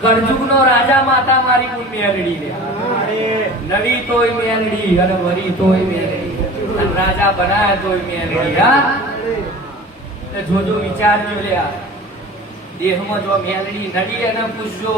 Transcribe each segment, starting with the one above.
કળજુગનો રાજા માતા મારી કુલ મેલડી રે નવી તોય મેલડી અને વરી તોય મેલડી અને રાજા બનાયા તોય મેલડી હા તે જોજો વિચારજો લે આ દેહમાં જો મેલડી નડી અને પૂછજો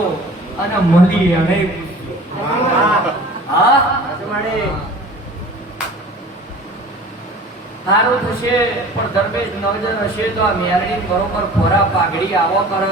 અને મળી અને પૂછજો હા સારું થશે પણ દરવેશ નજર હશે તો આ મેલડી બરોબર ખોરા પાઘડી આવો કર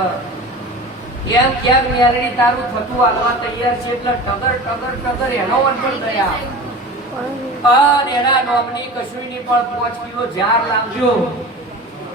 એમ ક્યાંક મેલડી તારું થતું આવવા તૈયાર છે એટલે ટગર ટગર ટગર એનો વંટલ દયા એના નોમની કશુંની પણ 5 કિલો જાર લાવજો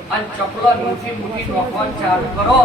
અને ચકલો મૂઠી મૂઠી નોખવાનું ચાલુ કરો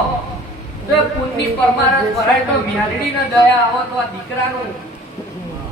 તો પુણ્યની પરમાનંદ ભરાય તો મેલડી ને દયા આવો તો આ દીકરાનું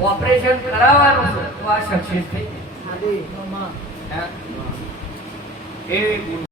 ઓપરેશન કરાવવાનું છે તો આ સક્સેસ થઈ જાય એ